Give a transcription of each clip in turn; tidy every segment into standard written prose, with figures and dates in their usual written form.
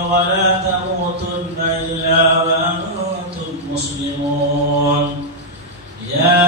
ولا تموتن إلا وأنتم مسلمون. يا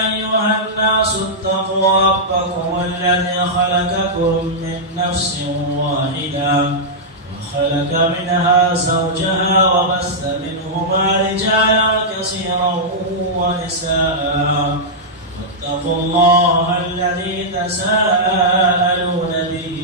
أيها الناس اتقوا ربكم الذي خلقكم من نفس واحدة وخلق منها زوجها وبث منهما رجالا كثيرا ونساء واتقوا الله الذي تساءلون به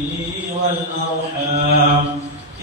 والأرحام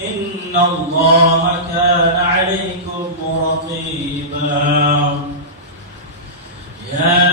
إن الله كان عليكم رقيبا. يا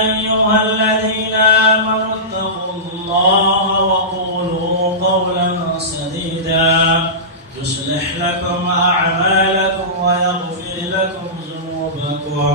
أيها الذين آمنوا اتقوا الله وقولوا قولا سديدا يصلح لكم أعمالكم ويغفر لكم ذنوبكم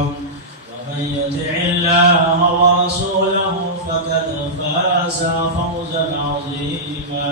ومن يطع الله ورسوله فقد فاز فوزا عظيما.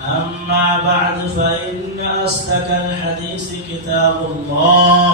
أما بعد فإن أصدق الحديث كتاب الله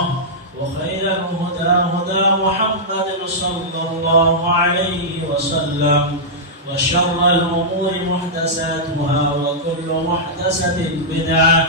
وخير الهدى هدى محمد صلى الله عليه وسلم وشر الأمور محدثاتها وكل محدثة بدعة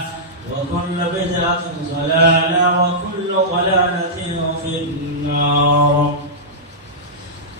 وكل بدعة ضلالة وكل ضلالة في النار.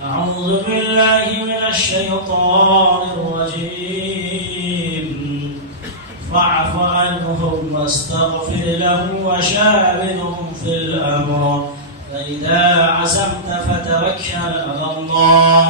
أعوذ بالله من الشيطان الرجيم. فاعف عنهم واستغفر لهم وشاورهم في الأمر فإذا عزمت فتوكل على الله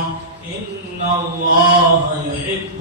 إن الله يحب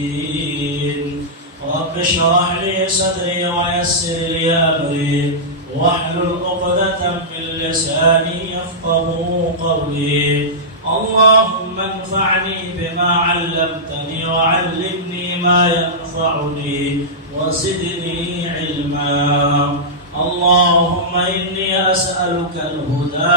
المتوكلين. رب اشرح لي صدري ويسر لي أمري واحلل عقدة من لساني يفقهوا قولي. اللهم انفعني بما علمتني وعلمني ما ينفعني وزدني علما. اللهم إني أسألك الهدى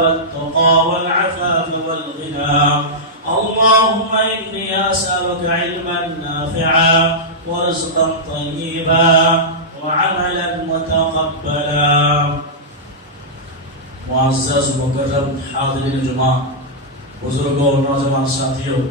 والتقى والعفاف والغنى. اللهم إني أسألك علما نافعا ورزقا طيبا وعملا متقبلا. معزز مکرم حاضرین جمعہ، بزرگوں اور نوجوان ساتھیوں،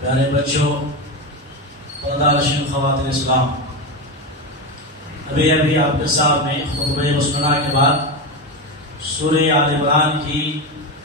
پیارے بچوں، پردہ نشین خواتین اسلام، ابھی آپ کے سامنے خطبہ مسمنہ کے بعد سورہ آل عمران کی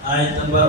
آیت نمبر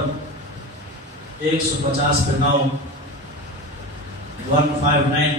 159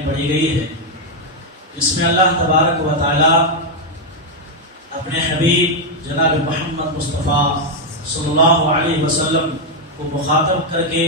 پڑھی گئی ہے. اس میں اللہ تبارک و تعالی اپنے حبیب جناب محمد مصطفیٰ صلی اللہ علیہ وسلم کو مخاطب کر کے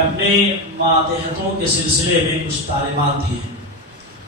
اپنے ماتحتوں کے سلسلے میں کچھ تعلیمات دی ہیں.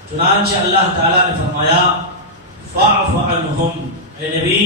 چنانچہ اللہ تعالیٰ نے فرمایا فاعف عنہم، اے نبی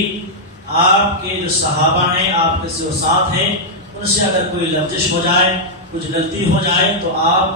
آپ کے جو صحابہ ہیں، آپ کے جو ساتھ ہیں، ان سے اگر کوئی لفظش ہو جائے، کچھ غلطی ہو جائے تو آپ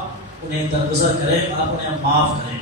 انہیں درگزر کریں، آپ انہیں معاف کریں.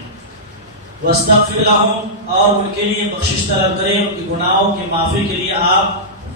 واستغفر لہم، اور ان کے لیے بخشش طلب کریں، ان کے گناہوں کی معافی کے لیے آپ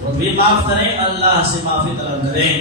خود بھی معاف کریں، اللہ سے معافی طلب کریں.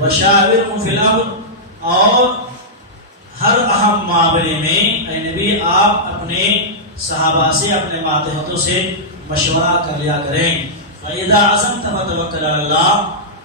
وشاورہم فی الامر، اور ہر اہم معاملے میں اے نبی آپ اپنے صحابہ سے، اپنے ماتحتوں سے مشورہ کر لیا کریں. فَإِذَا عَزَمْتَ فَتَوَكَّلْ عَلَى اللَّهِ،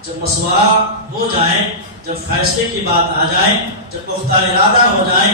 جب مشورہ ہو جائے، جب فیصلے کی بات آ جائے، جب پختہ ارادہ ہو جائے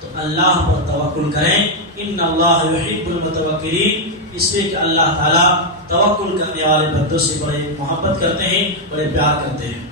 تو اللہ پر توکل کریں. ان اللہ یحب المتوکلین، اس لیے کہ اللہ تعالیٰ توکل کرنے والے بندوں سے بڑے محبت کرتے ہیں، بڑے پیار کرتے ہیں.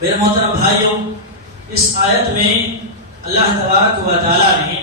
میرے محترم بھائیوں، اس آیت میں اللہ تبارک و تعالیٰ نے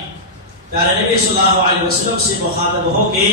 پیارے نبی صلی اللہ علیہ وسلم سے مخاطب ہو کے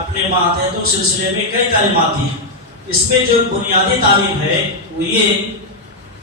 اپنے ماتحتوں کے سلسلے میں کئی تعلیمات دی ہیں. اس میں جو بنیادی تعلیم ہے وہ یہ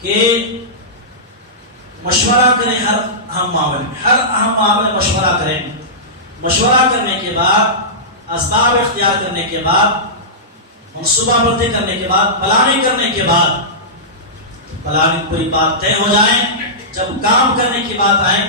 کہ مشورہ کریں. ہر اہم معاملے مشورہ کریں. مشورہ کرنے کے بعد، اسباب اختیار کرنے کے بعد، منصوبہ بندی کرنے کے بعد، پلاننگ کرنے کے بعد، پلاننگ پوری بات طے ہو جائے، جب کام کرنے کی بات آئے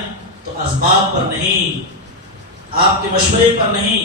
تو اسباب پر نہیں، آپ کے مشورے پر نہیں،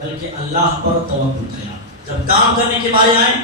بلکہ اللہ پر توکل کریں. جب کام کرنے کی بات آئے،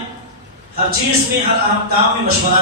ہر چیز میں، ہر اہم کام میں مشورہ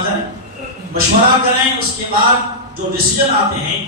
کریں. اس کے بعد جو ڈیسیجن آتے ہیں،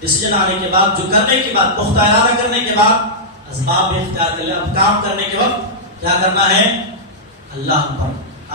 ڈیسیجن آنے کے بعد، جو کرنے کے بعد، پختہ ارادہ کرنے کے بعد اسباب بھی اختیار کر لیں. اب کام کرنے کے وقت کیا کرنا ہے؟ اللہ پر،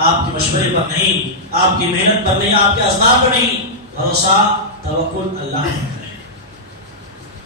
آپ کے مشورے پر نہیں، آپ کی محنت پر نہیں، آپ کے اسباب پر نہیں، بھروسہ توکل اللہ پر کریں.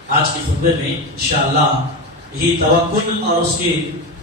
آج کے خطبے میں انشاءاللہ یہی توکل اور اس کے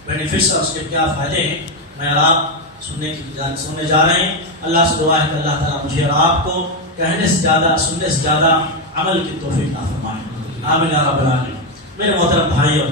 بینیفٹس اور اس کے کیا فائدے ہیں میں اور آپ سننے جا رہے ہیں۔ اللہ سے دعا ہے کہ اللہ تعالیٰ مجھے اور آپ کو کہنے سے زیادہ سننے سے زیادہ عمل کی توفیق عطا فرمائے، آمین یا رب العالمین۔ میرے محترم بھائیوں،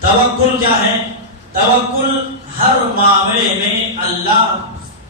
توکل کیا ہے؟ توکل ہر معاملے میں اللہ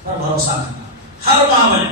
پر بھروسہ کرنا، ہر معاملے،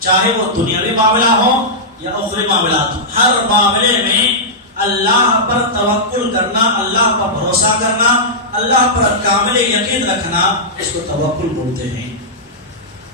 چاہے وہ دنیاوی معاملہ ہو یا اخروی معاملات ہو، ہر معاملے میں اللہ پر توکل کرنا، اللہ پر بھروسہ کرنا، اللہ پر کامل یقین رکھنا، اس کو توکل بولتے ہیں۔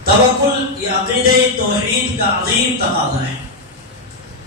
توکل یہ عقیدہ توحید کا عظیم تقاضا ہے۔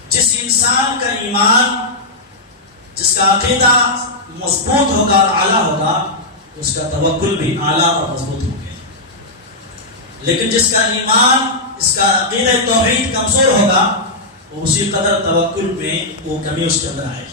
جس انسان کا ایمان، جس کا عقیدہ مضبوط ہوگا اور اعلیٰ ہوگا، اس کا توکل بھی اعلیٰ اور مضبوط ہوگا۔ لیکن جس کا ایمان، اس کا عقیدہ توحید کمزور ہوگا، وہ اسی قدر توکل میں وہ کمی اس کے اندر آئے۔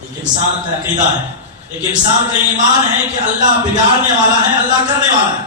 ایک انسان کا عقیدہ ہے، ایک انسان کا ایمان ہے کہ اللہ بگاڑنے والا ہے، اللہ کرنے والا ہے،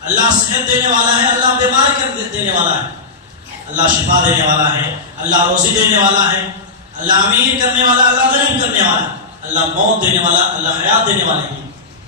اللہ صحت دینے والا ہے، اللہ بیمار کر دینے والا ہے، اللہ شفا دینے والا ہے، اللہ روزی دینے والا ہے، اللہ امیر کرنے والا، اللہ غریب کرنے والا، اللہ موت دینے والا، اللہ حیات دینے والا ہے۔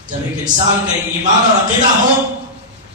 جب ایک انسان کا ایمان اور عقیدہ ہو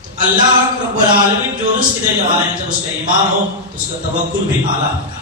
تو اللہ رب العالمین جو رزق دینے والے ہیں، جب اس کا ایمان ہو تو اس کا توکل بھی اعلیٰ ہوگا۔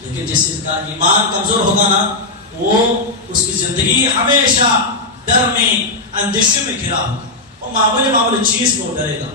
لیکن جس کا ایمان کمزور ہوگا نا، وہ اس کی زندگی ہمیشہ ڈر میں، اندیشے میں گھرا ہوگا، وہ معمولی چیز کو ڈرے گا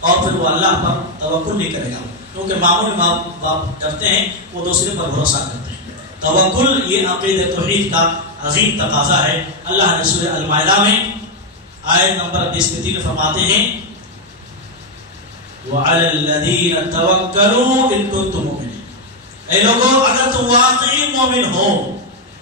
اور پھر وہ اللہ پر توکل نہیں کرے گا، کیونکہ معمولی باپ ڈرتے ہیں، وہ دوسرے پر بھروسہ کرتے ہیں۔ توکل یہ عقیدہ توحید کا عظیم تقاضا ہے۔ اللہ نے سورہ المائدہ میں آیت نمبر 33 میں فرماتے ہیں وَعَلَى الَّذِينَ تَوَكَّلُوا إِن كُنتُم مُؤْمِنِينَ، اے لوگوں اگر تم واقعی مومن ہو،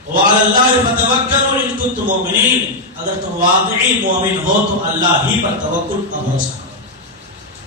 وَعَلَى اللَّهِ فَتَوَكَّلُوا إِن كُنتُم مُؤْمِنِينَ، اگر تم واقعی مومن ہو تو اللہ ہی پر توکل اور بھروسہ کرو۔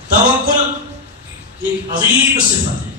توکل ایک عظیم صفت ہے،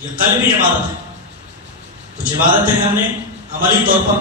یہ قلبی عبادت ہے۔ کچھ عبادتیں ہم نے عملی طور پر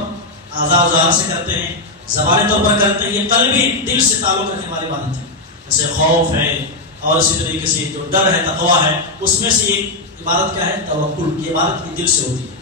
اعضاء و جوارح سے کرتے ہیں، زبانی طور پر کرتے ہیں، یہ قلبی دل سے تعلق رکھنے والی عبادت ہے، جیسے خوف ہے اور اسی طریقے سے جو ڈر ہے، تقویٰ ہے، اس میں سے ایک عبادت کیا ہے؟ توکل۔ یہ عبادت کی دل سے ہوتی ہے۔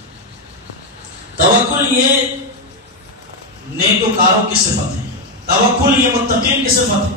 توکل یہ نیکوکاروں کی صفت ہے، توکل یہ متقین کی صفت ہے،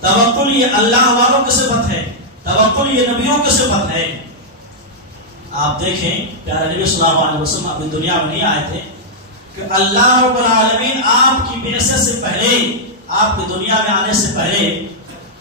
توکل یہ اللہ والوں کی صفت ہے، توکل یہ نبیوں کی صفت ہے۔ آپ دیکھیں پیارے نبی صلی اللہ علیہ وسلم ابھی دنیا میں نہیں آئے تھے کہ اللہ رب العالمین آپ کی بعثت سے پہلے، آپ کی دنیا میں آنے سے پہلے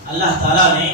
اللہ تعالیٰ نے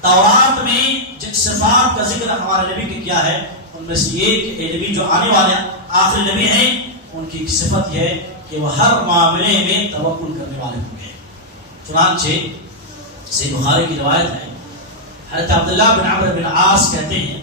تورات میں جن صفات کا ذکر ہمارے نبی کی کیا ہے، ان میں سے ایک نبی جو آنے والے آخری نبی ہیں، ان کی صفت یہ ہے کہ وہ ہر معاملے میں توکل کرنے والے ہوں گے۔ چنانچہ صحیح بخاری کی روایت ہے، حضرت عبداللہ بن عمرو بن عاص کہتے ہیں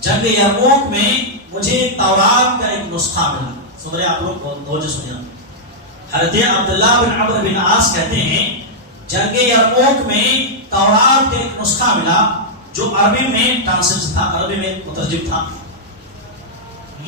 جنگ یرموک میں مجھے تورات کا ایک نسخہ ملا۔ سن رہے آپ لوگ؟ بہت توجہ سنیے۔ حضرت عبداللہ بن عمرو بن عاص کہتے ہیں جنگ یرموک میں تورات کا ایک نسخہ ملا جو عربی میں ٹرانسلیٹ تھا، عربی میں مترجم تھا۔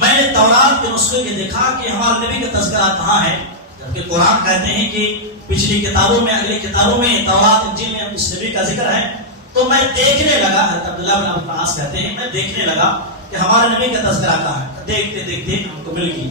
میں نے تورات کے نسخے کے دیکھا کہ ہمارے نبی کا تذکرہ کہاں ہے، جبکہ قرآن کہتے ہیں کہ پچھلی کتابوں میں، اگلی کتابوں میں، تورات انجیل میں اس نبی کا ذکر ہے۔ تو میں دیکھنے لگا، حضرت عبداللہ بن عمرو بن عاص کہتے ہیں میں دیکھنے لگا کہ ہمارے نبی کا تذکرہ کہاں ہے۔ دیکھتے دیکھتے ہم کو مل گئی،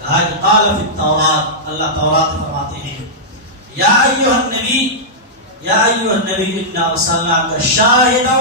کہا کہ قال فی التورات، اللہ تورات فرماتے ہیں یا ایھا النبی، یا ایھا النبی انا ارسلناک شاہدا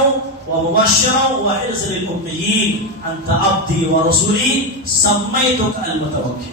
ومبشرا وحرزا للاميين انت عبدی ورسولی سمیتک المتوکل۔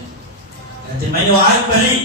کہتے ہیں میں نے وہ آیت پڑھی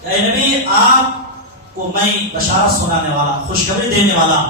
کہ اے نبی آپ کو میں بشارت سنانے والا، خوشخبری دینے والا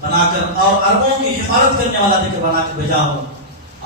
بنا کر اور عربوں کی حفاظت کرنے والا دے کر بنا کر بھیجا ہوں،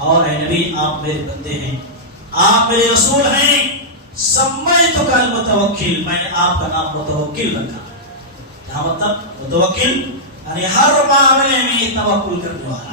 اور اے نبی آپ میرے بندے ہیں، آپ میرے رسول ہیں، سمیتک المتوکل، میں نے آپ کا نام متوکل رکھا۔ کیا مطلب؟ متوکل یعنی ہر معاملے میں توکل کرنے والا۔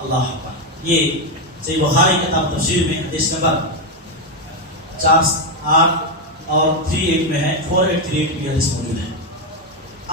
اللہ اکبر۔ یہ صحیح بخاری کتاب تفسیر میں حدیث نمبر 408 اور 38 میں ہے، 4838 کی حدیث موجود ہے۔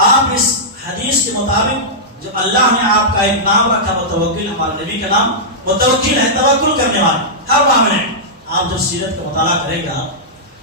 آپ اس حدیث کے مطابق جو اللہ نے آپ کا ایک نام رکھا متوکل، ہمارے نبی کا نام متوکل ہے، توکل کرنے والے ہر معاملے میں۔ آپ جب سیرت کا مطالعہ کریں گا،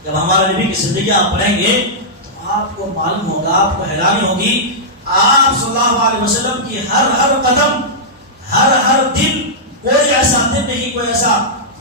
جب ہمارے نبی کی زندگی آپ پڑھیں گے تو آپ کو معلوم ہوگا، آپ کو حیرانی ہوگی، آپ صلی اللہ علیہ وسلم کی ہر قدم، ہر دن، کوئی ایسا دن نہیں، کوئی ایسا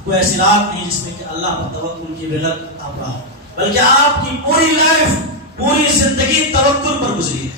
کوئی ایسی رات نہیں جس میں کہ اللہ پر توکل کی بغیر آپ رہا ہو، بلکہ آپ کی پوری لائف، پوری زندگی توکل پر گزری ہے۔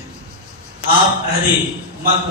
آپ عہد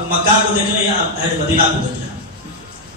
مکہ کو دیکھ لیں یا عہد مدینہ کو دیکھ لیں،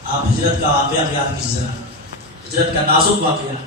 آپ ہجرت کا واقعہ یاد کیجیے ذرا، ہجرت کا نازک واقعہ۔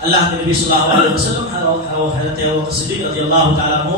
اللہ کے نبی صلی اللہ علیہ وسلم حضرت ابوبکر صدیق رضی اللہ تعالیٰ عنہ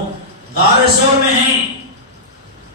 غار ثور میں ہیں۔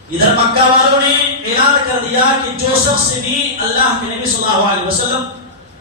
ادھر مکہ والوں نے اعلان کر دیا کہ جو شخص بھی اللہ کے نبی صلی اللہ علیہ وسلم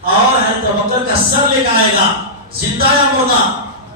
اور حضرت ابوبکر کا سر لے کر آئے گا، زندہ یا مردہ،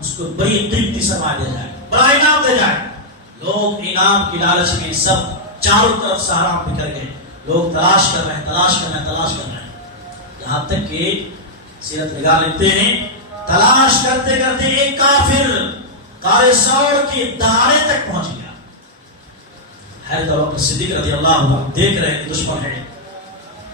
اس کو بڑی قیمتی سرمایہ دیا جائے، بڑا انعام دیا جائے۔ لوگ انعام کی لالچ میں سب چاروں طرف سہارا بکھر گئے، لوگ تلاش کر رہے ہیں، تلاش کر رہے ہیں، تلاش کر رہے ہیں، یہاں تک کہ سیرت نگار لکھتے ہیں تلاش کرتے کرتے ایک کافر غار ثور کی دہانے تک پہنچ گیا۔ حضرت ابوبکر صدیق رضی اللہ عنہ دیکھ رہے ہیں دشمن ہے،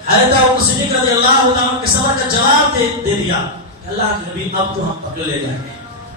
حضرت ابوبکر صدیق رضی اللہ عنہ کے سوال کا جواب دے دیا کہ اللہ کے نبی اب تو ہم پکڑ لے جائیں گے،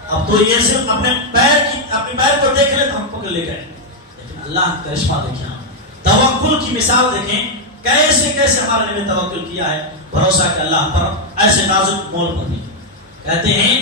اب تو یہ صرف اپنے پیر کو دیکھ لے تو ہم پکڑ لے گئے۔ لیکن اللہ کا کرشمہ دیکھیں، توکل کی مثال دیکھیں، کیسے کیسے ہمارے نبی توکل کیا ہے، بھروسہ کہ اللہ پر ایسے نازک مول پر بھی۔ کہتے ہیں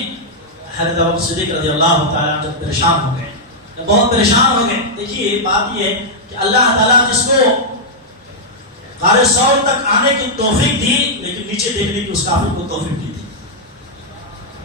حضرت ابوبکر صدیق رضی اللہ تعالیٰ جب پریشان ہو گئے، بہت پریشان ہو گئے۔ دیکھیے بات یہ ہے کہ اللہ تعالیٰ جس کو غار ثور تک آنے کی توفیق دی، لیکن نیچے دیکھنے کی اس کافر کو توفیق دی تھی۔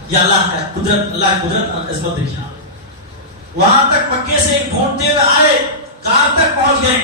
یہ اللہ ہے قدرت، اللہ کی قدرت اور عظمت دیکھا۔ وہاں تک مکے سے ڈھونڈتے ہوئے آئے، غار تک پہنچ گئے،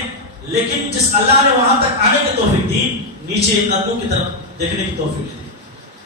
لیکن جس اللہ نے وہاں تک آنے کی توفیق دی، نیچے ندوں کی طرف دیکھنے کی توفیق دی۔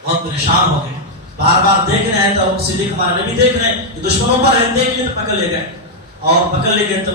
بہت پریشان ہو گئے، بار بار دیکھ رہے ہیں تو صدیق ہمارے نبی دیکھ رہے ہیں کہ دشمنوں پر ہے، دیکھ لیں تو پکڑ لے گئے، اور پکڑ لے گئے تو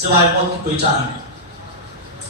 سوائے موت کی کوئی چارہ نہیں۔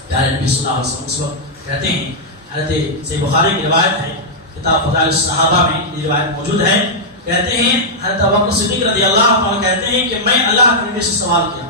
پیارے نبی صلی اللہ علیہ وسلم اس وقت کہتے ہیں، حضرت صحیح بخاری کی روایت ہے، کتاب فضائل الصحابہ میں یہ روایت موجود ہے، کہتے ہیں حضرت ابوبکر صدیق رضی اللہ عنہ کہتے ہیں کہ میں اللہ کے نبی سے سوال کیا،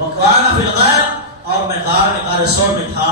وَقَرَانَ فِي الْغَارِ، اور میں غار ثور میں تھا،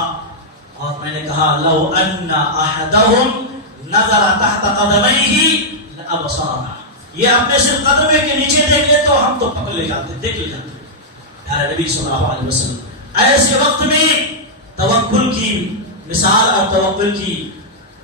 اور میں نے کہا لَوْ أَنَّ أَحَدَهُمْ نَظَرَ تَحْتَ قَدَمَيْهِ لَأَبْصَرَنَا، یہ اپنے صرف قدمے کے نیچے دیکھ لے تو ہم تو پکڑ لے جاتے، دیکھ لے جاتے۔ پیارے نبی صلی اللہ علیہ وسلم ایسے وقت میں توکل کی مثال اور توکل کی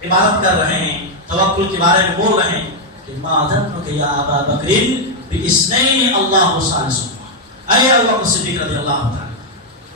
عبادت کر رہے ہیں، توکل کے بارے میں بول رہے ہیں کہ ما ظنک یا ابا بکر باثنین اللہ ثالثہما، اے ابوبکر صدیق رضی اللہ تعالی،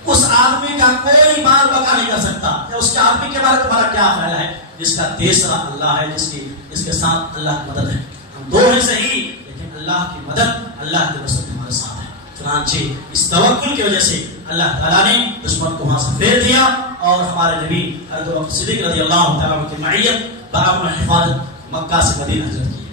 اس آدمی کا کوئی مال بقا نہیں کر سکتا، یا اس کے آدمی کے بارے میں تمہارا کیا خیال ہے جس کا تیسرا اللہ ہے، جس کے ساتھ اللہ کی مدد ہے۔ ہم دو ہیں صحیح، لیکن اللہ کی مدد، اللہ کی نصرت ہمارے ساتھ ہے۔ چنانچہ اس توکل کی وجہ سے اللہ تعالیٰ نے دشمن کو وہاں سے پھیر دیا، اور ہمارے نبی حضرت ابوبکر صدیق رضی اللہ تعالیٰ کی معیت بامن حفاظت مکہ سے مدینہ ہجرت کی۔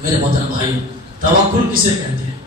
میرے محترم بھائی، توکل کسے کہتے ہیں؟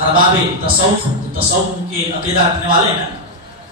ارباب تصوف، تصوف کے عقیدہ رکھنے والے ہیں،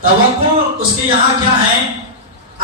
توکل اس کے یہاں کیا ہے،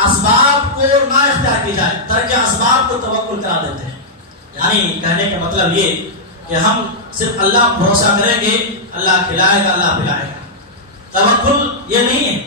اسباب کو نہ اختیار کی جائے، ترک اسباب کو توکل کرا دیتے ہیں۔ یعنی کہنے کا مطلب یہ کہ ہم صرف اللہ پر بھروسہ کریں گے، اللہ کھلائے گا، اللہ پلائے گا۔ توکل یہ نہیں ہے۔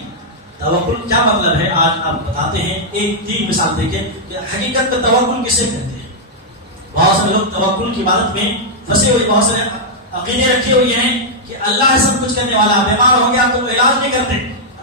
توکل کیا مطلب ہے آج آپ بتاتے ہیں، ایک تین مثال دیکھیں کہ حقیقت میں توکل کسے کہتے ہیں۔ بہت سے لوگ توکل کی عبادت میں پھنسے ہوئے، بہت سے عقیدے رکھے ہوئے ہیں کہ اللہ سب کچھ کرنے والا، بیمار ہو گیا تو علاج نہیں کرتے،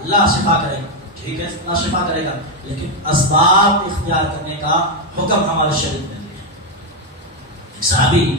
اللہ شفا کرے گا، ٹھیک ہے اللہ شفا کرے گا، لیکن اسباب اختیار کرنے کا حکم ہمارے شریعت میں نہیں ہے۔ ایک صحابی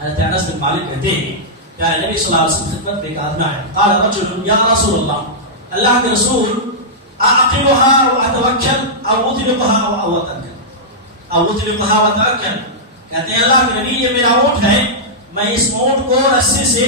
حضرت انس بن مالک کہتے ہیں کہ نبی صلی اللہ علیہ وسلم خدمت میں ایک آدمی آیا، قال رجل یا رسول اللہ، اللہ کے رسول، اعقلها واتوکل او اطلقها او اتوکل، کہتے ہیں اللہ کے نبی یہ میرا اونٹ ہے، میں اس اونٹ کو رسی سے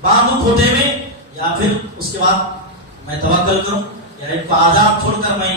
باندھوں کھوٹے میں، یا پھر اس کے بعد میں توکل کروں، یا ان کو آزاد چھوڑ کر میں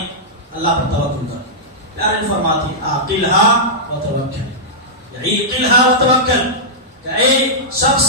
اللہ پر توکل کروں۔ پیارے فرماتے ہیں اعقلها وتوکل، یعنی اعقلها وتوکل، کہ اے شخص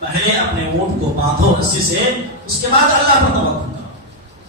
پہلے اپنے اونٹ کو باندھو رسی سے، اس کے بعد اللہ پر توکل کرو۔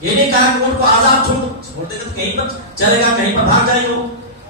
یہ نہیں کہا کہ اونٹ کو آزاد چھوڑ دے گا تو کہیں پر چلے گا، کہیں پر بھاگ جائے گا۔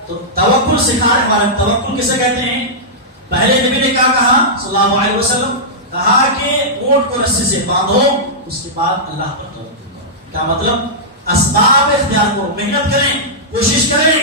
تو توکل سکھائے ہمارے، توکل کسے کہتے ہیں؟ پہلے نبی نے کیا کہا صلی اللہ علیہ وسلم، کہا کہ اونٹ کو رسی سے باندھو، اس کے بعد اللہ پر توکل کرو۔ کیا مطلب؟ اسباب اختیار کرو، محنت کریں، کوشش کریں،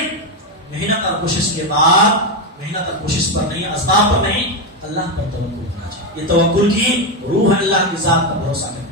محنت اور کوشش کے بعد، محنت اور کوشش پر نہیں، اسباب پر نہیں، اللہ پر توکل کرنا چاہیے۔ یہ توکل کی روح ہے، اللہ کی ذات پر بھروسہ کرنا۔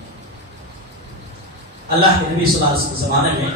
اللہ کے نبی صلی اللہ علیہ وسلم کے زمانے میں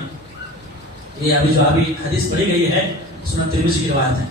یہ ابھی حدیث پڑھی گئی ہے، سنن ترمذی کی روایت ہے۔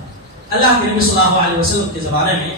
اللہ کے نبی صلی اللہ علیہ وسلم کے زمانے میں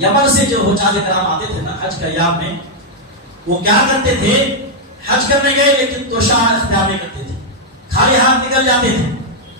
یمن سے جو حجاج کرام آتے تھے نا حج کے ایام میں، وہ کیا کرتے تھے، حج کرنے گئے لیکن توشہ اختیار نہیں کرتے تھے، خالی ہاتھ نکل جاتے تھے،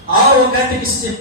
اور وہ کہتے کسی سے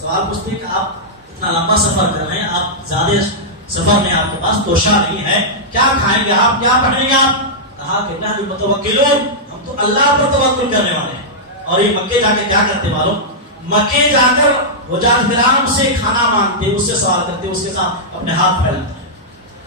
سوال پوچھتے کہ آپ اتنا لمبا سفر کر رہے ہیں، آپ زیادہ سفر میں آپ کے پاس توشہ نہیں ہے، کیا کھائیں گے آپ، کیا پڑھیں گے آپ؟ کہا کہ نحن متوکلون، ہم تو اللہ پر توکل کرنے والے ہیں۔ اور یہ مکے جا کے کیا کرتے معلوم؟ مکے جا کر حجاج کرام سے کھانا مانگتے، اس سے سوال کرتے، اس کے ساتھ اپنے ہاتھ پھیلاتے۔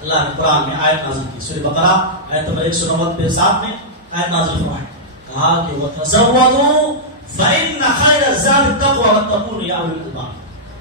اللہ نے قرآن میں آیت نازل کی، سورہ بقرہ آیت نمبر 190 میں آیت نازل فرمائی، کہا کہ وَتَزَوَّدُوا فَإِنَّ خَيْرَ الزَّادِ التَّقْوَىٰ وَاتَّقُونِ يَا أُولِي الْأَلْبَابِ۔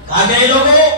کہا کہ اے لوگوں،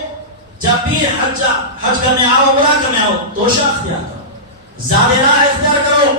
جب بھی حج کرنے آؤ، عمرہ کرنے آؤ، توشہ اختیار کرو، زیادہ راہ اختیار کرو،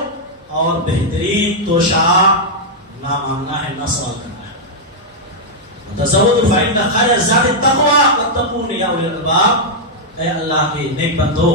اور بہترین توشہ نہ مانگنا ہے، نہ سوال کرنا ہے۔ وَتَزَوَّدُوا فَإِنَّ خَيْرَ الزَّادِ التَّقْوَىٰ وَاتَّقُونِ يَا أُولِي الْأَلْبَابِ۔ اے اللہ کے نیک بندو،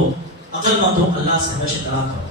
عقل مندو، اللہ سے ہمیشہ ڈرا کرو۔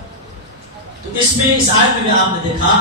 تو اس میں اس آیت میں بھی آپ نے دیکھا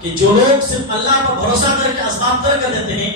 کہ جو لوگ صرف اللہ پر بھروسہ کر کے اسباب ترک کر دیتے ہیں،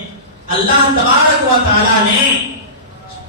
اللہ تبارک و تعالیٰ نے،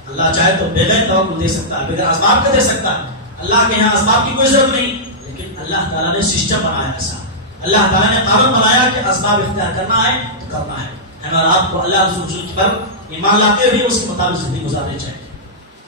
اللہ چاہے تو بغیر توکل دے سکتا ہے، بغیر اسباب کا دے سکتا ہے، اللہ کے یہاں اسباب کی کوئی ضرورت نہیں، لیکن اللہ تعالیٰ نے سسٹم بنایا ایسا، اللہ تعالیٰ نے قانون بنایا کہ اسباب اختیار کرنا ہے تو کرنا ہے، اور آپ کو اللہ رسول پر ایمان لاتے ہوئے اس کے مطابق زندگی گزارنی چاہیے۔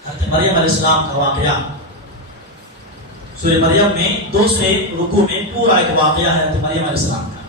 حضرت مریم علیہ السلام کا واقعہ سورہ مریم میں دوسرے رکوع میں پورا ایک واقعہ ہے حضرت مریم علیہ السلام کا۔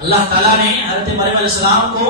اللہ تعالیٰ نے حضرت مریم علیہ السلام کو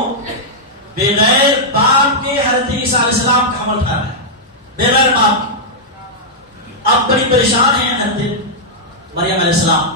بغیر باپ کے حضرت عیسیٰ علیہ السلام کا حمل ٹھہرایا، بغیر باپ کے۔ اب بڑی پریشان ہیں حضرت مریم علیہ السلام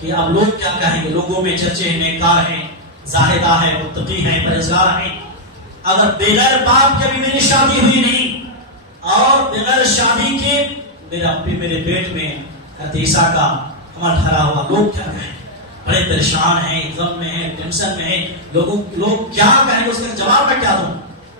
کہ اب لوگ کیا کہیں گے، لوگوں میں چرچے ہیں، نیکار ہیں، زاہدہ ہیں، متقی ہیں، پرہیزگار ہیں، اگر بغیر باپ کے بھی میری شادی ہوئی نہیں اور بغیر شادی کے میرے پیٹ میں حضرت عیسیٰ کا حمل ٹھہرا ہوا، لوگ کیا کہیں، بڑے پریشان ہیں، غم میں ہیں، ٹینشن میں ہیں، لوگ کیا کہیں گے، اس کا جواب میں کیا دوں؟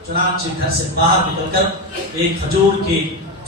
چنانچہ گھر سے باہر نکل کر ایک کھجور کے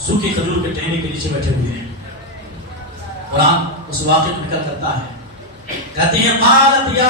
سوکھی کھجور کے ٹہنی کے نیچے بیٹھے ہوئے ہیں۔ قرآن اس واقعے کو نکل کرتا ہے، کہتے ہیں قالت یا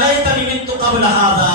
لیتنی مت قبل ھذا،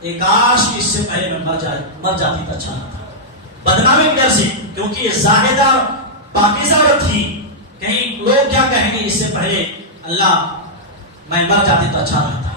ایک کاش اس سے پہلے میں مر جاتی تو اچھا نہ تھا، بدنامی کی ڈر سے، کیونکہ یہ زاہدہ پاکیزہ عورت تھی، کہیں لوگ کیا کہیں گے، اس سے پہلے اللہ میں مر جاتی تو اچھا رہتا۔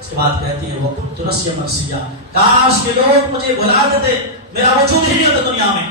اس کے بعد کہتی ہے وَكُنْتُ نَسْيًا مَنْسِيًّا، کاش کے لوگ مجھے بھلا دیتے، میرا وجود ہی نہیں ہوتا دنیا میں۔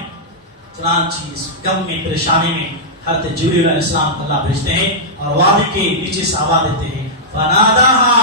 چنانچہ اس غم میں، پریشانی میں حضرت جبریل علیہ السلام کو اللہ بھیجتے ہیں اور وادی کے نیچے سے آواز دیتے ہیں، فَنَادَاهَا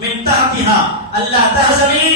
مِن تَحْتِهَا أَلَّا تَحْزَنِي،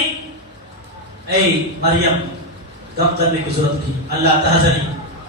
اے مریم غم کرنے کی ضرورت کی، اللہ تحزنی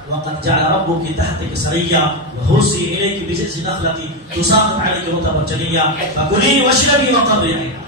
وقد جعل ربك تحتك سريا وهزي اليك بجذع النخلة تساقط عليك رطبا جنيا فكلي واشربي وقري عينا۔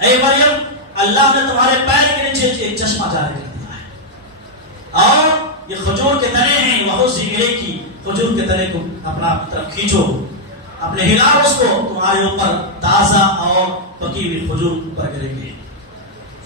اے مریم، اللہ نے تمہارے پیر کے نیچے ایک چشمہ جاری کر دیا ہے، اور یہ کھجور کے تنے ہیں، وهزي اليك، کھجور کے تنے کو اپنا طرف کھینچو، اپنے ہلاؤ اس کو، تمہارے اوپر تازہ اور پکی ہوئی کھجور پر گریں گے۔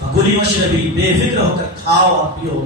فکلی واشربی، بے فکر ہو کر کھاؤ اور پیو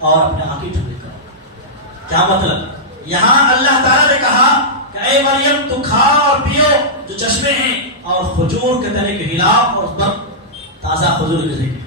اور اپنے آنکھیں ٹھنڈی کرو۔ کیا مطلب؟ یہاں اللہ تعالیٰ نے کہا کہ اے مریم تو کھاؤ اور پیو جو چشمے ہیں، اور کھجور کے تنے کے ہلاؤ اور اس پر تازہ کھجور گریں گے۔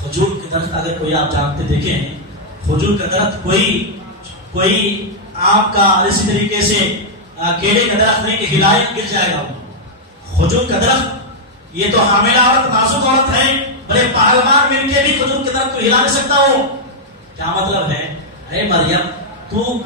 کھجور کے درخت اگر کوئی آپ جانتے دیکھیں، کھجور کا درخت کوئی آپ کا اسی طریقے سے کیلے کا درخت نہیں کہ ہلائے گر جائے گا۔ کھجور کا درخت یہ تو حاملہ عورت، نازک عورت ہے، بڑے پہلوان مل کے بھی کھجور کے درخت کو ہلا نہیں سکتا ہو۔ کیا مطلب ہے؟ اے مریم تو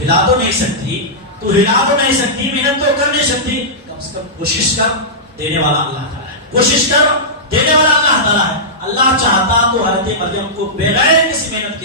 ہلا تو نہیں سکتی، محنت تو کر نہیں سکتی، کم سے کم کوشش کر، دینے والا اللہ تعالیٰ ہے، کوشش کر، دینے والا اللہ تعالیٰ ہے۔ اللہ چاہتا تو حضرت مریم کو بغیر کسی محنت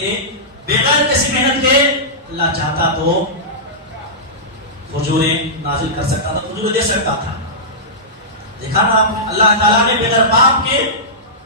کے اللہ چاہتا تو کھجوریں نازل کر سکتا تھا، کھجوریں دے سکتا تھا۔ دیکھا نا اللہ تعالیٰ نے بغیر باپ کے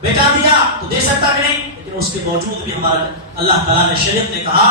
بیٹا دیا تو دے سکتا کہ نہیں، لیکن اس کے باوجود بھی ہمارا اللہ تعالیٰ نے شریعت نے کہا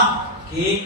کہ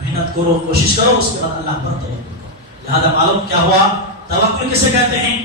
محنت کرو، کوشش کرو، اس کے بعد اللہ پر توکل کرو۔ لہذا معلوم کیا ہوا، توکل کسے کہتے ہیں؟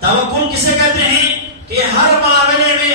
توکل کسے کہتے ہیں کہ ہر معاملے میں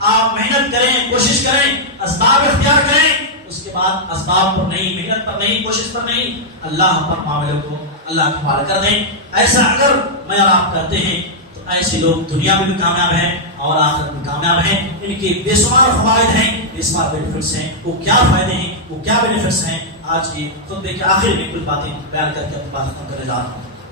آپ محنت کریں، کوشش کریں، اسباب اختیار کریں، اس کے بعد اسباب پر نہیں، محنت پر نہیں، کوشش پر نہیں، اللہ پر معاملے کو اللہ کا حوالہ کر دیں. ایسا اگر میں اور آپ کرتے ہیں تو ایسے لوگ دنیا میں بھی کامیاب ہیں اور آخرت میں کامیاب ہیں. ان کے بے شمار فوائد ہیں, بے شمار بینیفٹس ہیں. وہ کیا فائدے ہیں, وہ کیا بینیفٹس ہیں, آج کی خطبے کے آخر میں کچھ باتیں بیان کر کے اپنی بات ختم کرنے جا رہا ہوں.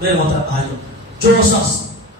میرے محترم بھائیوں, جو شخص,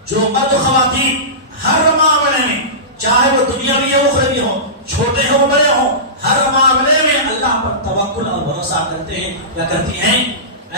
جو مرد و خواتین ہر معاملے میں, چاہے وہ دنیا میں ہو اخروی ہو, چھوٹے ہو بڑے ہوں, ہر معاملے میں اللہ پر توکل اور بھروسہ کرتے ہیں یا کرتی ہیں,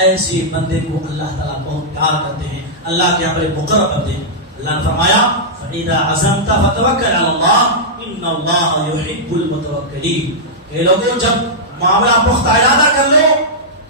ایسی بندے کو اللہ تعالیٰ بہت پیار کرتے ہیں, اللہ کے امر مقرر کرتے ہیں. اللہ نے فرمایا فَإِذَا عَزَمْتَ فَتَوَكَّلْ عَلَى اللَّهِ إِنَّ اللَّهَ يُحِبُّ الْمُتَوَكِّلِينَ. اے لوگوں, جب معاملہ پختہ ارادہ کر لو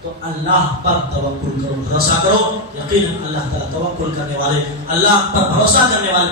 تو اللہ پر توکل کرو, بھروسہ کرو. یقیناً اللہ تعالیٰ توکل کرنے والے, اللہ پر بھروسہ کرنے والے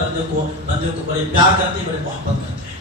بندے کو بڑے پیار کرتے ہیں, بڑے محبت کرتے ہیں.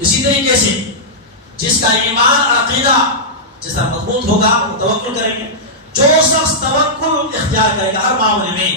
اسی طریقے سے جس کا ایمان اور عقیدہ جس طرح مضبوط ہوگا وہ توکل کریں گے. جو شخص توکل اختیار کرے گا ہر معاملے میں,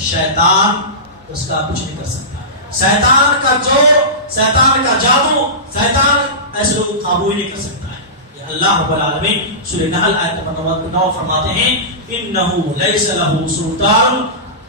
شیطان اس کا کچھ نہیں کر سکتا. شیطان کا زور, شیطان کا جادو, شیطان ایسے لوگوں کو قابو ہی نہیں کر سکتا ہے. یہ اللہ رب العالمین سورہ نحل آیت نمبر 9 فرماتے ہیں انه ليس له سلطان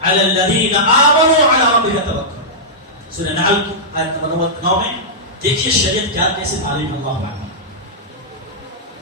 على الذين آمنوا على ربهم يتوكلون. سورہ نحل آیت نمبر 9 میں دیکھیے شریعت کیا کیسے تعلیم اللہ علیہ.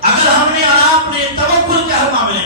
اگر ہم نے اور آپ نے توکل کے ہر معاملے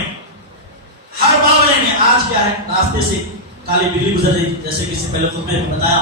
میں آج کیا ہے, راستے سے کالی بلی گزر رہی, جیسے کہ پہلے خود میں بتایا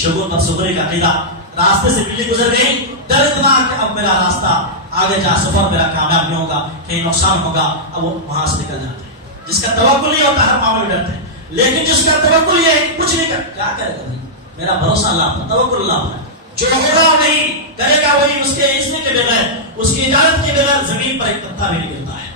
شگون پر سغرے کا عقیدہ, راستے سے بلی گزر گئی, ڈر اتنا کہ اب میرا راستہ آگے جا سفر میرا کامیاب نہیں ہوگا, کہیں نقصان ہوگا, اب وہ وہاں سے نکل جاتے ہیں. جس کا توکل نہیں ہوتا ہر معاملے میں ڈرتے ہیں, لیکن جس کا توکل یہ ہے کچھ نہیں کر, کیا کرے گا, میرا بھروسہ اللہ پر, توکل اللہ پر, جو ہوگا نہیں کرے گا وہی. اس کے اذن کے بغیر, اس کی اجازت کے بغیر زمین پر ایک پتا بھی نہیں گرتا ہے,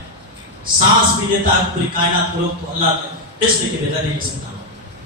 سانس بھی دیتا ہے پوری کائنات کو لوگ, تو اللہ کے اذن کے بغیر نہیں کر سکتا.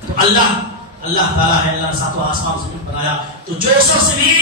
تو اللہ تعالیٰ ہے, اللہ نے ساتوں آسمان زمین بنایا. تو جو شخص بھی,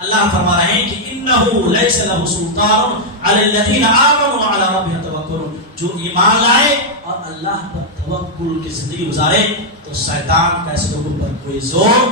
اللہ فرما رہے ہیں کہ انه ليس له سلطان على الذين آمنوا وعلى ربهم يتوكلون. جو ایمان لائے اور اللہ پر توکل کی زندگی گزارے تو شیطان کا اس لوگوں پر کوئی زور,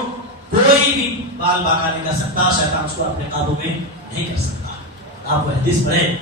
کوئی بھی بال باقا نہیں کر سکتا. شیطان اس کو اپنے قابو میں نہیں کر سکتا. آپ کو حدیث پڑھیں,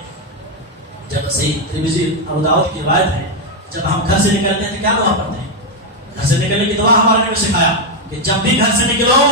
جب صحیح ترمذی ابو داؤد کی روایت ہے, جب ہم گھر سے نکلتے ہیں تو کیا دعا پڑھتے ہیں؟ گھر سے نکلنے کی دعا ہمارے نے سکھایا کہ جب بھی گھر سے نکلو,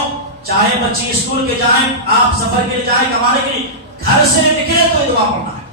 چاہے بچی اسکول کے جائیں, آپ سفر کے لیے جائیں, کمانے کے لیے, گھر سے نکلے تو یہ دعا پڑھنا ہے.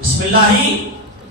بسم اللہ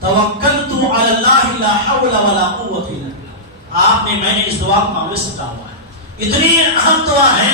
توکلت علی اللہ لا حول ولا قوت الا باللہ. آپ نے, میں نے اس دعا کو معاملے سے سمجھا ہوا ہے. اتنی اہم دعا ہے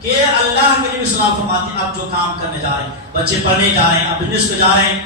کہ اللہ کے نبی صلی اللہ علیہ وسلم فرماتے ہیں آپ جو کام کرنے جا رہے ہیں, بچے پڑھنے جا رہے ہیں, آپ بزنس پہ جا رہے ہیں,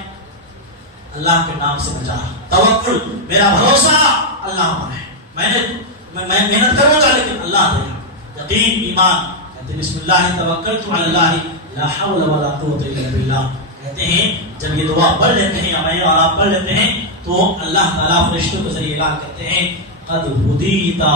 اللہ کے نام سے بجا. توکل, میرا بھروسہ اللہ پر ہے, میں محنت کروں گا لیکن اللہ دے گا. یقین, ایمان. کہتے ہیں بسم اللہ توکلت علی اللہ لا حول ولا قوت الا باللہ. کہتے ہیں جب یہ دعا پڑھ لیتے ہیں, میں اور آپ پڑھ لیتے ہیں, تو اللہ تعالیٰ فرشتوں کے ذریعے اعلان کرتے ہیں قد ہدیتا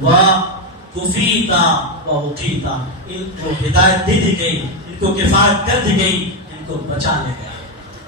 و کفیتا و وقیتا. ان کو ہدایت دے دی گئی, ان کو کفایت کر دی گئی, ان کو بچا لیا گیا.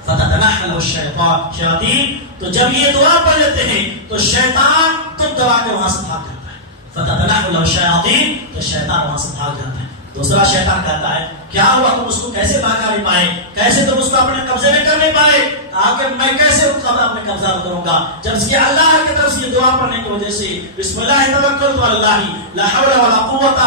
فتتنحل الشیاطین. تو جب یہ دعا پڑھ لیتے ہیں تو شیطان تم دبا کے وہاں سے بھاگ جاتا ہے. فتتنحل الشیاطین, تو شیطان وہاں سے بھاگ جاتا ہے. دوسرا شیطان کہتا ہے کیا ہوا, تم اس کو کیسے بھاگا نہیں پائے, کیسے تم اس کو اپنے قبضے میں کر نہیں پائے, آخر میں کیسے اس کو اپنے قبضہ کروں گا, جب کہ اللہ کی طرف سے دعا پڑھنے کی وجہ سے بسم اللہ توکلت علی اللہ لا حول ولا قوت,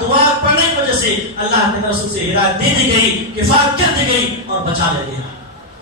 دعا پڑھنے کی وجہ سے اللہ کی طرف سے ہدایت دے دی گئی, کفایت کر دی گئی اور بچا لیا گیا.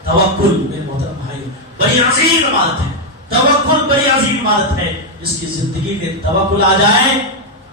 توکل میرے محترم بھائیو بڑی عظیم عبادت ہے. توکل بڑی عظیم عبادت ہے. جس کی زندگی میں توکل آ جائے,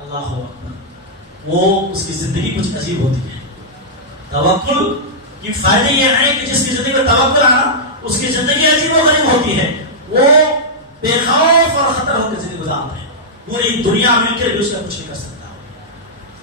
اللہ اکبر, وہ اس کی زندگی کچھ عجیب ہوتی ہے. توکل کی فائدے یہ ہیں کہ جس کی زندگی میں توکل آنا, اس کی زندگی عجیب و غریب ہوتی ہے. وہ بے خوف اور خطر ہو کے زندگی گزارتا ہے. پوری دنیا مل کے بھی اس کا کچھ نہیں کر سکتا.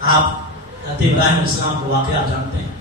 آپ حضرت ابراہیم علیہ السلام کو واقعہ جانتے ہیں.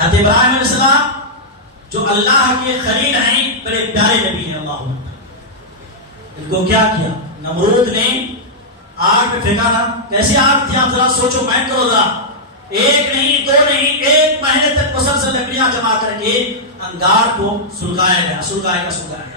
حضرت ابراہیم علیہ السلام جو اللہ کے خلیل ہیں, بڑے پیارے نبی ہیں. اللہ اکبر. ان کو کیا کیا, نمرود نے آگ پہ پھینکا نا. کیسی آگ تھی آپ ذرا سوچو, مائنڈ کرو ذرا. ایک نہیں, دو نہیں, 1 مہینے تک مسلسل لکڑیاں جمع کر کے انگار کو سلگایا گیا.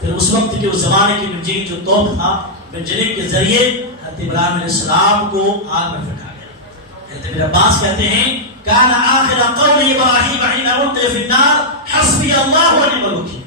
پھر اس وقت کے اس زمانے کی منجنیق جو توپ تھا, منجنیق کے ذریعے حضرت ابراہیم علیہ السلام کو آگ میں پھینکا گیا. حضرت ابن عباس کہتے ہیں کان آخر قول ابراہیم حين القي في النار حسبي اللہ ونعم الوکیل.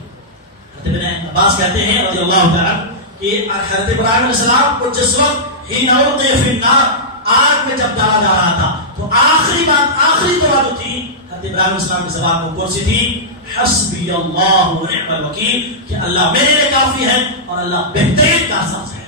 ابن عباس کہتے ہیں رضی اللہ تعالیٰ کہ حضرت ابراہیم علیہ السلام کو جس وقت ہی نوقے فی النار آگ میں جب ڈالا جا رہا تھا تو آخری دعا جو تھی حضرت ابراہیم علیہ السلام کی زبان میں کون سی تھی؟ حسبی اللہ و نعم الوکیل، کہ اللہ میرے لیے کافی ہے اور اللہ بہترین کارساز ہے۔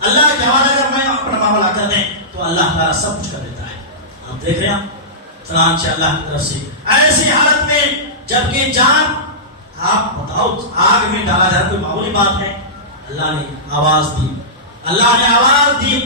اللہ کے حوالے اگر میں اپنا معاملہ کر دیں تو اللہ تعالیٰ سب کچھ کر دیتا ہے۔ آپ دیکھ رہے ہیں چنانچہ اللہ کی طرف سے ایسی حالت میں جبکہ جان، آپ بتاؤ آگ میں ڈالا جائے کوئی معمولی بات ہے؟ اللہ نے آواز دی،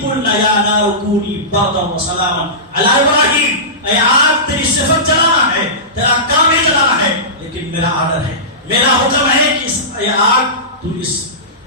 قلنا یا نار کونی بردا و سلاما علی ابراہیم، اے آگ تیری صفت جلانا ہے، تیرا کام ہی جلانا ہے، لیکن میرا آرڈر ہے، میرا حکم ہے کہ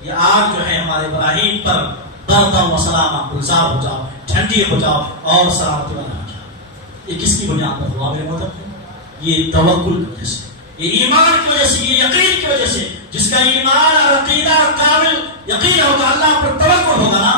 یہ آگ جو ہے ہمارے ابراہیم پر بردا و سلاما، گلزار ہو جاؤ، ٹھنڈی ہو جاؤ اور سلامتی بنا جاؤ۔ یہ کس کی بنیاد پر ہوا میرے مطلب؟ یہ توکل کی وجہ سے، یہ ایمان کی وجہ سے، یہ یقین کی وجہ سے۔ جس کا ایمان اور عقیدہ کامل یقین ہوگا، اللہ پر توکل ہوگا نا،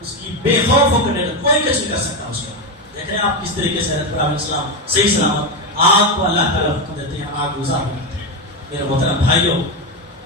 اس کی بے خوف ہو کر کوئی کچھ نہیں کر سکتا اس کا۔ دیکھ رہے ہیں آپ کس طریقے سے حضرت ابراہیم علیہ السلام صحیح سلامت آگ کو اللہ تعالیٰ حکم دیتے ہیں، آگ گزار کرتے ہیں۔ میرے محترم بھائیوں،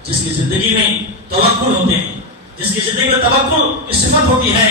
جس کی زندگی میں توکل ہوتے ہیں، جس کی زندگی میں توکل کی صفت ہوتی ہے،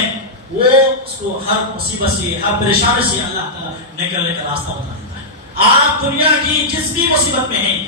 وہ اس کو ہر مصیبت سے، ہر پریشانی سے اللہ تعالیٰ نکلنے کا راستہ بتا دیتا ہے۔ آپ دنیا کی جس بھی مصیبت میں ہیں،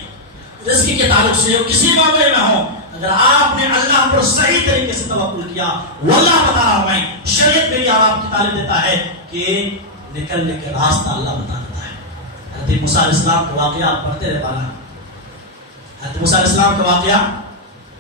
رزق کے تعلق سے ہو، کسی معاملے میں ہو، اگر آپ نے اللہ پر صحیح طریقے سے توکل کیا، واللہ بتا رہا ہوں میں، شریعت میری آپ کی تعلیم دیتا ہے کہ نکلنے کے راستہ اللہ بتا دیتا ہے۔ حضرت موسیٰ علیہ السلام کا واقعہ آپ پڑھتے رہے بالا، حضرت موسیٰ علیہ السلام کا واقعہ،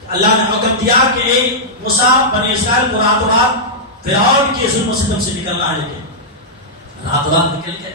اللہ نے حکم دیا کہ موسیٰ بنی اسرائیل کو راتوں رات فرعون کے ظلم و ستم سے نکلنا ہے، لیکن راتوں رات نکل کے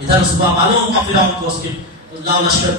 ادھر صبح معلوم ہوا فرعون کو اس کے لاؤ لشکر،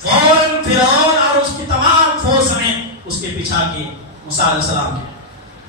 فوراً فرعون اور اس کی تمام فوج سمیت اس کے پیچھا کی، موسیٰ علیہ السلام کے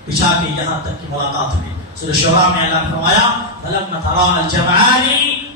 پیچھا کی، یہاں تک کی ملاقات ہوئی۔ سورہ شعراء میں اعلان فرمایا فَلَمَّا تَرَاءَ الْجَمْعَانِ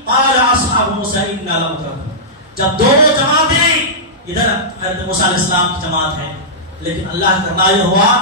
قَالَ أَصْحَابُ مُوسَىٰ إِنَّا لَمُدْرَكُونَ، جب دونوں جماعتیں، ادھر حضرت موسیٰ علیہ السلام کی جماعت ہے، لیکن اللہ کا کرنا یہ ہوا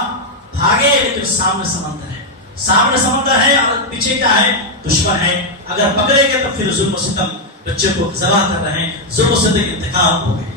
بھاگے، لیکن سامنے سمندر ہے، سامنے سمندر ہے اور پیچھے کیا ہے؟ دشمن ہے۔ اگر پکڑے گے تو پھر ظلم و ستم، بچے کو ذبح کر رہے ہیں، ظلم و ستم انتقام ہو گئے۔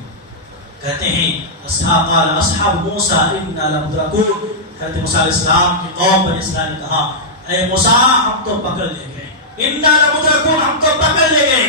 کہتے ہیں اصحاب موسیٰ انا لمدرکون، حضرت موسیٰ علیہ السلام کی قوم بنی اسرائیل نے کہا اے موسیٰ ہم تو پکڑ لے گئے، انا لمدرکون ہم تو پکڑ لے گئے۔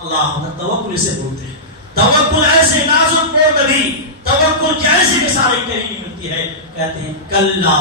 اللہ توکل اسے بولتے ہیں، توکل ایسے نازک موڑ میں بھی توکل کی ایسی مثال کہیں ملتی ہے۔ کہتے ہیں کلا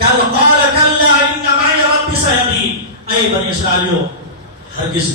قال کلا ان معی ربی سیہدین، اے بنی اسرائیلیو ہرگز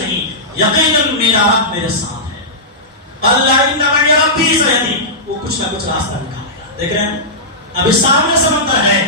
نہیں، یقیناً میرا رب میرے ساتھ ہے، اللہ ان معی ربی سیہدین، وہ کچھ نہ کچھ راستہ نکالے گا۔ دیکھ رہے ہیں ابھی سامنے سمندر ہے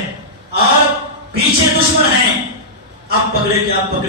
اور پیچھے دشمن ہیں، اب پکڑے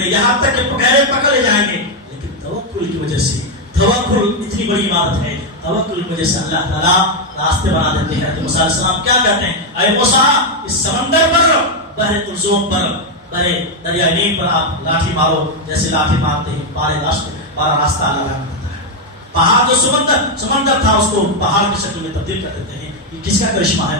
یہاں تک کہ پکڑے جائیں گے، لیکن توکل کی وجہ سے، توکل اتنی بڑی عبادت ہے، توکل کی وجہ سے اللہ تعالیٰ راستے بنا دیتے ہیں۔ تو موسیٰ علیہ السلام کیا کہتے ہیں؟ اے موسیٰ اس سمندر پر، بحر کلثوم پر، بحر دریائے نیل پر آپ لاٹھی مارو، جیسے لاٹھی مارتے ہیں پارا راستہ اللہ کرتا ہے۔ پہاڑ جو سمندر تھا اس کو پہاڑ کی شکل میں تبدیل کر دیتے ہیں۔ یہ کس کا کرشمہ ہے؟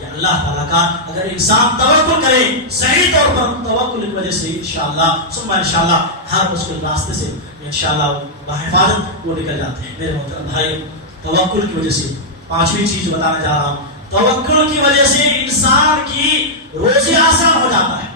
یہ اللہ تعالیٰ کا۔ اگر انسان توکل کرے صحیح طور پر، توکل کی وجہ سے انشاءاللہ ثم انشاءاللہ ہر مشکل راستے سے انشاءاللہ بحفاظت وہ نکل جاتے ہیں۔ میرے محترم بھائی، توکل کی وجہ سے پانچویں چیز بتانا جا رہا ہوں، توکل کی وجہ سے انسان کی روزی آسان ہو جاتا ہے۔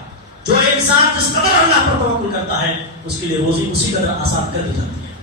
جو انسان جس قدر اللہ پر توکل کرتا ہے اس کے لیے روزی اسی قدر آسان کر دی جاتی ہے،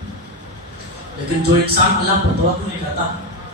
لیکن جو انسان اللہ پر توکل نہیں کرتا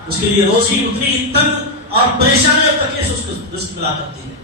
اس کے لیے روزی اتنی تنگ اور پریشانی اور تکلیف اس کو رزق ملا کرتی ہے۔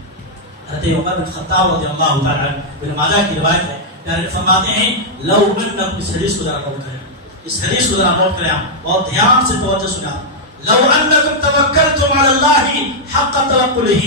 حضرت عمر بن خطاب رضی اللہ تعالیٰ عنہ، ابن ماجہ کی روایت ہے، پیارے فرماتے ہیں لو انکم، اس حدیث کو ذرا نوٹ کریں، اس حدیث کو ذرا نوٹ کریں، بہت دھیان سے توجہ سنا، لو انکم توکلتم علی اللہ حق توکلہ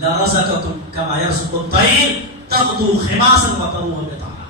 لرزقکم کما یرزق الطیر تغدو خماسا وتروح بطانا۔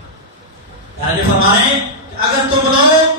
یعنی فرمائیں کہ اگر تم لوگ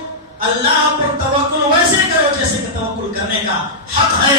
اللہ پر توکل ویسے کرو جیسے کہ توکل کرنے کا حق ہے،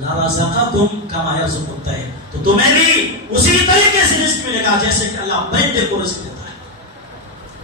لرزقکم کما یرزق الطیر، تو تمہیں بھی اسی طریقے سے رزق ملے گا جیسے کہ اللہ پرندے کو رزق دیتا ہے۔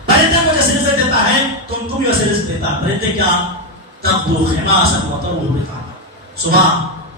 پرندے کو جیسے رزق دیتا ہے تم کو بھی ویسے رزق دیتا ہے۔ پرندے کیا؟ تغدو خماسا وتروح بطانا، صبح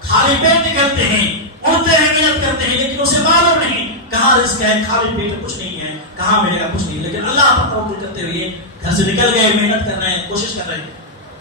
خالی پیٹ نکلتے ہیں، اڑتے ہیں، محنت کرتے ہیں، لیکن اسے معلوم نہیں کہاں رزق ہے، خالی پیٹ کچھ نہیں ہے، کہاں ملے گا کچھ نہیں، لیکن اللہ پر توکل کرتے ہوئے گھر سے نکل گئے، محنت کر رہے ہیں، کوشش کر رہے ہیں،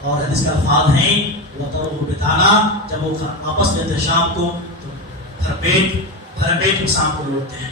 اور حدیث کے الفاظ ہیں وَتَرُوهُ بِتَانَا، جب وہ واپس لیتے شام کو تو بھر پیٹ شام کو لوٹتے ہیں۔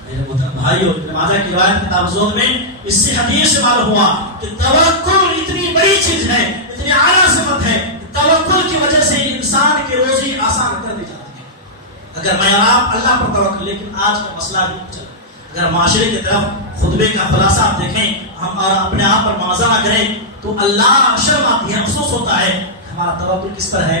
میرے محترم بھائیو، ابن ماجہ کی روایت کتاب الزہد میں اس سے حدیث سے معلوم ہوا کہ توکل اتنی بڑی چیز ہے، اتنی اعلیٰ صفت ہے، توکل کی وجہ سے انسان کی روزی آسان کر دی جاتی ہے۔ اگر میں اور آپ اللہ پر توکل، لیکن آج کا مسئلہ بھی چل، اگر معاشرے کی طرف خطبے کا خلاصہ آپ دیکھیں ہم اور اپنے آپ پر موازنہ کریں تو اللہ شرم آتی ہے، افسوس ہوتا ہے ہمارا توکل کس پر ہے؟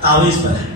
تعویذ پر ہے،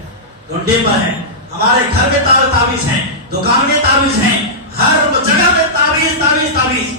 ڈنڈے پر ہے۔ ہمارے گھر میں تعویذ ہیں، دکان میں تعویذ ہیں، ہر جگہ میں تعویذ تعویذ تعویذ۔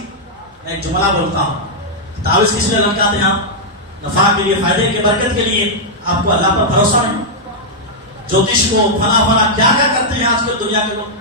میں ایک جملہ بولتا ہوں، تعویذ کس میں لٹکاتے ہیں آپ؟ نفع کے لیے، فائدے کے، برکت کے لیے۔ آپ کو اللہ پر بھروسہ نہیں؟ جوتش کو فلاں کیا کرتے ہیں آج کل دنیا کے لوگ؟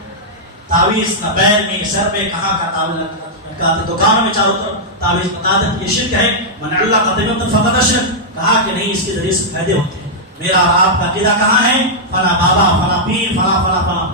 تعویذ نہ پیر میں سر میں کہاں کا تعویذ لٹکاتے، دکانوں میں چاروں طرف تعویذ بتا دیں یہ شرک ہے۔ من اللہ قدیم فقط شرک، کہا کہ نہیں اس کے ذریعے سے فائدے ہوتے ہیں۔ میرا اور آپ کا عقیدہ کہاں ہے؟ فلاں بابا، فلاں پیر، فلاں فلاں فلاں۔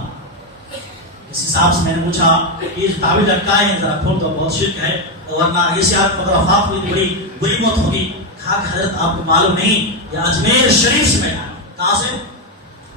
اس حساب سے میں نے پوچھا یہ جو تعویذ لٹکائے ہیں ذرا کھول دو، بہت شرک ہے، ورنہ یہ سے آپ کو اگر وفات ہوئی تو بڑی بری موت ہوگی۔ کہا کہ حضرت آپ کو معلوم نہیں یہ اجمیر شریف سے میں آیا، کہاں سے؟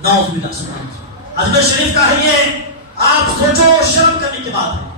نعوذ باللہ سبحانہ، اجمیر شریف کا ہے یہ۔ آپ سوچو، شرم کرنے کی بات ہے،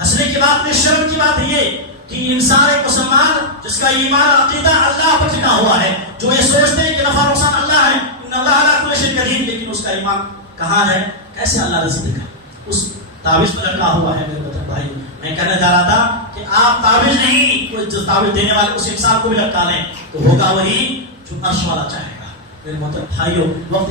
ہنسنے کی بات نہیں، شرم کی بات ہے یہ کہ انسان ایک مسلمان جس کا ایمان اور عقیدہ اللہ پر ٹکا ہوا ہے، جو یہ سوچتے ہیں کہ نفع نقصان اللہ ہے، ان اللہ علی کل شیء قدیر، لیکن اس کا ایمان کہاں ہے؟ کیسے اللہ رزق دے گا؟ اس تعویذ پر لٹکا ہوا ہے۔ میرے بھائی میں کہنا چاہ رہا تھا کہ آپ تعویذ نہیں، کوئی جو تعویذ دینے والے اس انسان کو بھی لٹکا لیں تو ہوگا وہی جو عرش والا چاہے گا۔ میرے محترم بھائیو، وقت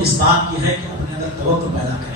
اس بات کی ہے کہ اپنے اندر توکل پیدا کریں۔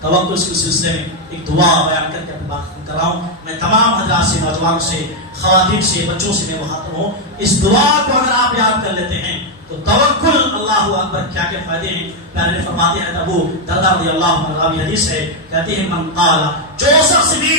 توکل کے سلسلے میں ایک دعا بیان کر کے اپنی بات ختم کر رہا ہوں۔ میں تمام حضرات سے، نوجوانوں سے، خواتین سے، بچوں سے میں مخاطب ہوں، اس دعا کو اگر آپ یاد کر لیتے ہیں تو توکل، اللہ اکبر، کیا کیا فائدے ہیں۔ پیارے فرماتے ہیں ابو درداء رضی اللہ عنہ، راوی حدیث ہے، کہتے ہیں من قال، جو شخص بھی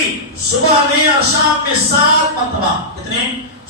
صبح میں اور شام میں 7 مرتبہ، کتنے؟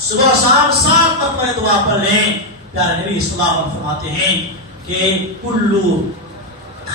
صبح شام 7 مرتبہ دعا پڑھ لیں، پیارے نبی صلی اللہ علیہ وسلم فرماتے ہیں کہ کلو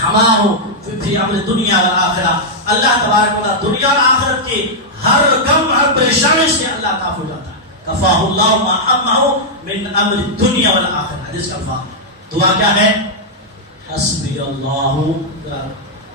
ہمارو فی امر دنیا والآخرہ، اللہ تبارک و تعالی دنیا اور آخرت کے ہر غم ہر پریشانی سے اللہ کافی ہو جاتا ہے۔ کفاہ اللہ ما ہمہ من امر دنیا والآخرہ، حدیث کا الفاظ۔ دعا کیا ہے؟ حسبی اللہ۔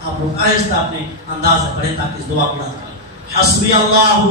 آپ لوگ آہستہ اپنے انداز سے پڑھیں تاکہ اس دعا کو یاد کریں۔ حسبی اللہ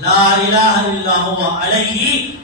لا الہ الا هو علیہ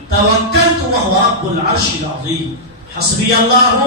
توکلت وهو رب العرش العظیم۔ حسبی اللہ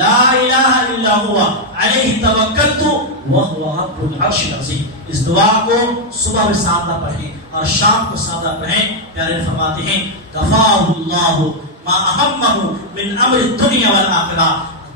لا الہ الا هو علیہ توکلت وهو رب العرش العظیم۔ اس دعا کو صبح میں 7 بار پڑھیں اور شام کو 7 بار پڑھیں۔ پیارے فرماتے ہیں کفاہ اللہ ما اہمہ من امر الدنیا والآخرہ،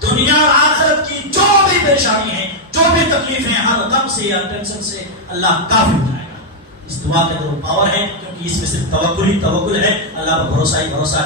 دنیا اور آخرت کی جو بھی پریشانی ہے، جو بھی تکلیف ہے، ہر غم سے یا ٹینشن سے اللہ کافی ہو جائے گا۔ اس دعا کا جو پاور ہے، کیونکہ اس میں صرف توکل ہے، اللہ پر بھروسہ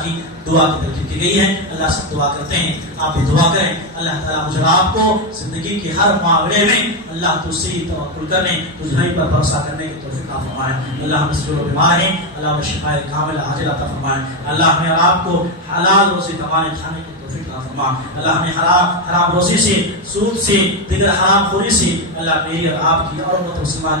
کی دعا کی ترکیب کی گئی ہے۔ اللہ سے دعا کرتے ہیں، آپ بھی دعا کریں، اللہ تعالیٰ مجھے آپ کو زندگی کے ہر معاملے میں اللہ تجھ سے ہی توکل کرنے، تجھے پر بھروسہ کرنے کی توفیق عطا فرمائے۔ اللہ ہم سے جو بیمار ہیں اللہ ہمیں شفا کامل عاجل عطا فرمائے۔ اللہ ہمیں اور آپ کو حلال روزی کمانے کھانے کی توفیق عطا فرمائے۔ اللہ ہمیں حرام روزی سے، سود سے، دیگر حرام خوری سے اللہ میری اور آپ کی اور امت مسلمان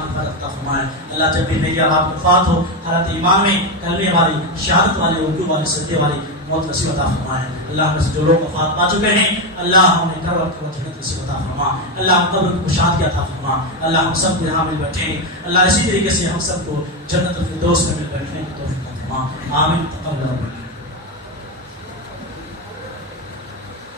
کی حفاظت عطا فرمائے۔ اللہ جب بھی میری اور آپ کی وفات ہو حالت ایمان میں، کلمے والی، شہادت والی، رکوع والی، سجدے والی موت نصیب عطا فرمائے۔ اللہ ہم سے جو لوگ وفات پا چکے ہیں اللہ ہمیں قبر کی جنت نصیب عطا فرما۔ اللہ ہم قبر کی کشادگی عطا فرما۔ اللہ ہم سب کو یہاں مل بیٹھے ہیں، اللہ اسی طریقے سے ہم سب کو جنت الفردوس میں مل بیٹھنے کی توفیق عطا فرما۔ آمین۔ تقبل ربنا۔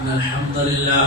ان الحمد لله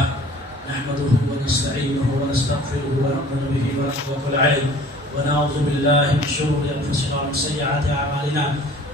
نحمده ونستعينه ونستغفره ونؤمن به ونتوكل عليه ونعوذ بالله من شرور انفسنا ومن سيئات اعمالنا،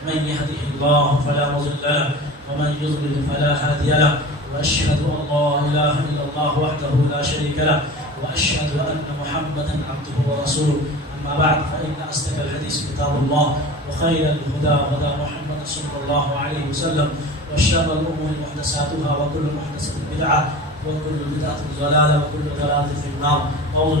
من يهده الله فلا مضل له ومن يضلل فلا هادي له، واشهد ان لا اله الا الله وحده لا شريك له، واشهد ان محمدا عبده ورسوله. اما بعد فان اصدق الحديث كتاب الله، وخير الهدى هدى محمد صلى الله عليه وسلم، وشر الامور محدثاتها، وكل محدثه بدعه، وكل بدعة ضلالة، وكل ضلالة في النار. أعوذ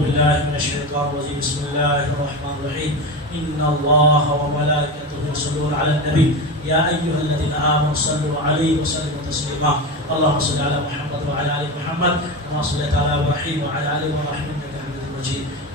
بالله من الشيطان الرجيم. بسم الله الرحمن الرحيم. إن الله وملائكته يصلون على النبي يا أيها الذين آمنوا صلوا عليه وسلموا تسليما. اللهم صل على محمد وعلى آل محمد كما صليت على إبراهيم وعلى آل إبراهيم إنك حميد مجيد.